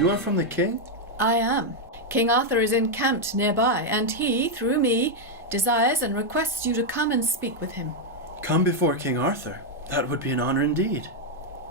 You are from the king? I am. King Arthur is encamped nearby, and he, through me, desires and requests you to come and speak with him. Come before King Arthur. That would be an honor indeed.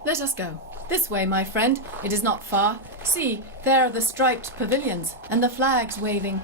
Let us go. This way, my friend. It is not far. See, there are the striped pavilions, and the flags waving.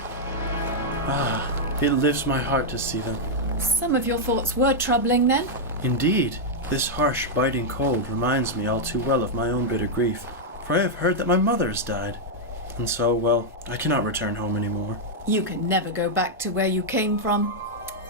Ah, it lifts my heart to see them. Some of your thoughts were troubling, then? Indeed. This harsh, biting cold reminds me all too well of my own bitter grief, for I have heard that my mother has died. And so, well, I cannot return home anymore. You can never go back to where you came from.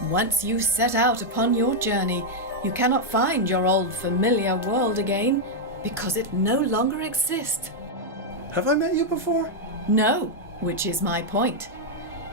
Once you set out upon your journey, you cannot find your old familiar world again, because it no longer exists. Have I met you before? No, which is my point.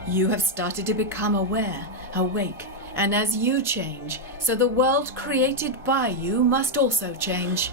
You have started to become aware, awake, and as you change, so the world created by you must also change.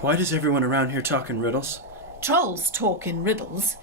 Why does everyone around here talk in riddles? Trolls talk in riddles.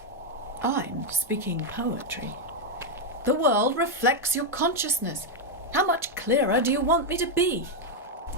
I'm speaking poetry. The world reflects your consciousness. How much clearer do you want me to be?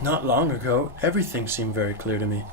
Not long ago, everything seemed very clear to me,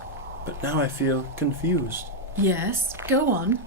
but now I feel confused. Yes, go on.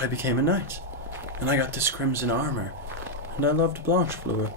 I became a knight, and I got this crimson armor, and I loved Blanchefleur.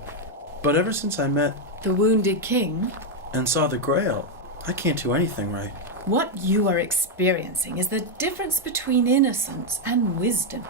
But ever since I met the wounded king and saw the Grail, I can't do anything right. What you are experiencing is the difference between innocence and wisdom.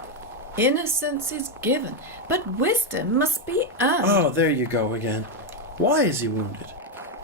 Innocence is given, but wisdom must be earned. Oh, there you go again. Why is he wounded?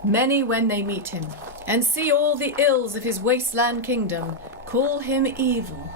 Many, when they meet him, and see all the ills of his wasteland kingdom, call him evil.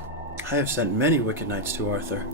I have sent many wicked knights to Arthur.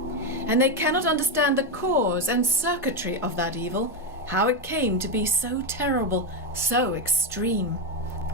And they cannot understand the cause and circuitry of that evil, how it came to be so terrible, so extreme.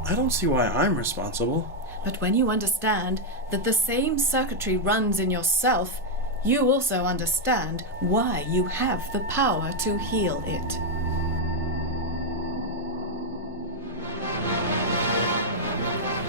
I don't see why I'm responsible. But when you understand that the same circuitry runs in yourself, you also understand why you have the power to heal it.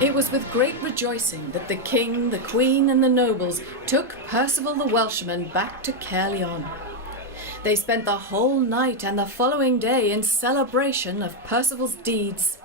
It was with great rejoicing that the king, the queen, and the nobles took Perceval the Welshman back to Caerleon. They spent the whole night and the following day in celebration of Perceval's deeds.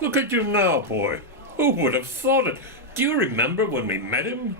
Look at you now, boy. Who would have thought it? Do you remember when we met him?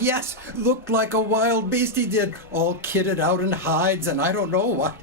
Yes, looked like a wild beast he did, all kitted out in hides and I don't know what.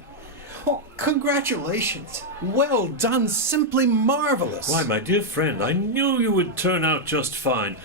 Oh, congratulations. Well done, simply marvelous. Why, my dear friend, I knew you would turn out just fine,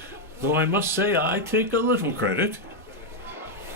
though I must say I take a little credit.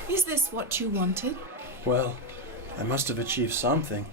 Is this what you wanted? Well, I must have achieved something.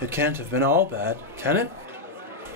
It can't have been all bad, can it?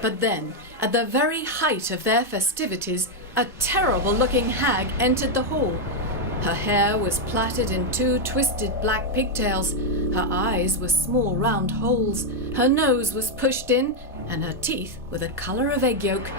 But then, at the very height of their festivities, a terrible-looking hag entered the hall. Her hair was plaited in 2 twisted black pigtails, her eyes were small round holes, her nose was pushed in, and her teeth were the colour of egg yolk.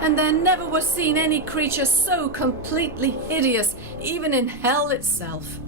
And there never was seen any creature so completely hideous, even in hell itself.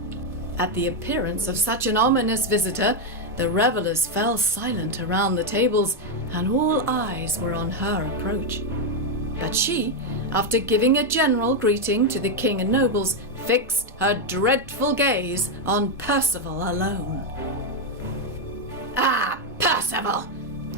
At the appearance of such an ominous visitor, the revellers fell silent around the tables, and all eyes were on her approach. But she, after giving a general greeting to the king and nobles, fixed her dreadful gaze on Perceval alone. Ah, Perceval!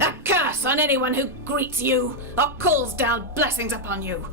A curse on anyone who greets you or calls down blessings upon you!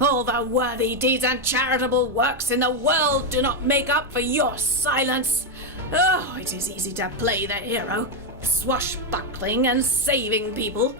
All the worthy deeds and charitable works in the world do not make up for your silence. Oh, it is easy to play the hero, swashbuckling and saving people.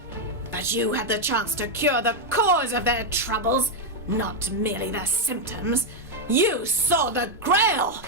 But you had the chance to cure the cause of their troubles, not merely their symptoms. You saw the Grail!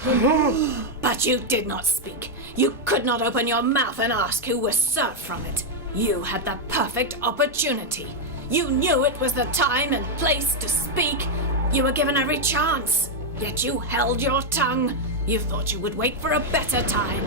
But you did not speak. You could not open your mouth and ask who was served from it. You had the perfect opportunity. You knew it was the time and place to speak. You were given every chance, yet you held your tongue. You thought you would wait for a better time.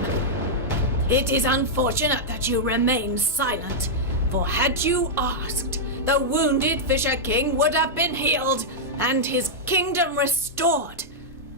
It is unfortunate that you remained silent, for had you asked, the wounded Fisher King would have been healed and his kingdom restored.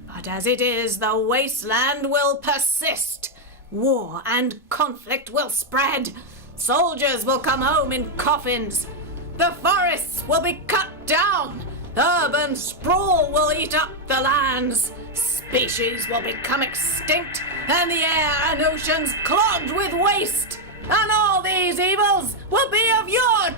But as it is, the wasteland will persist. War and conflict will spread. Soldiers will come home in coffins. The forests will be cut down. Urban sprawl will eat up the lands. Species will become extinct, and the air and oceans clogged with waste. And all these evils will be of your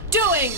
doing.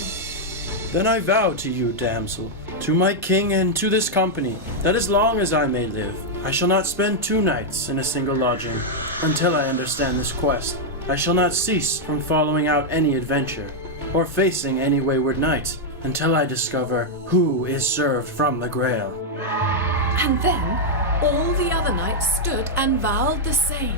Then I vow to you, damsel, to my king and to this company, that as long as I may live, I shall not spend 2 nights in a single lodging. Until I understand this quest, I shall not cease from following out any adventure, or facing any wayward knight, until I discover who is served from the Grail. And then all the other knights stood and vowed the same.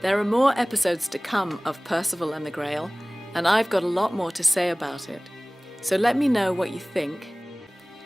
There are more episodes to come of Perceval and the Grail, and I've got a lot more to say about it. So let me know what you think,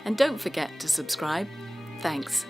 and don't forget to subscribe. Thanks.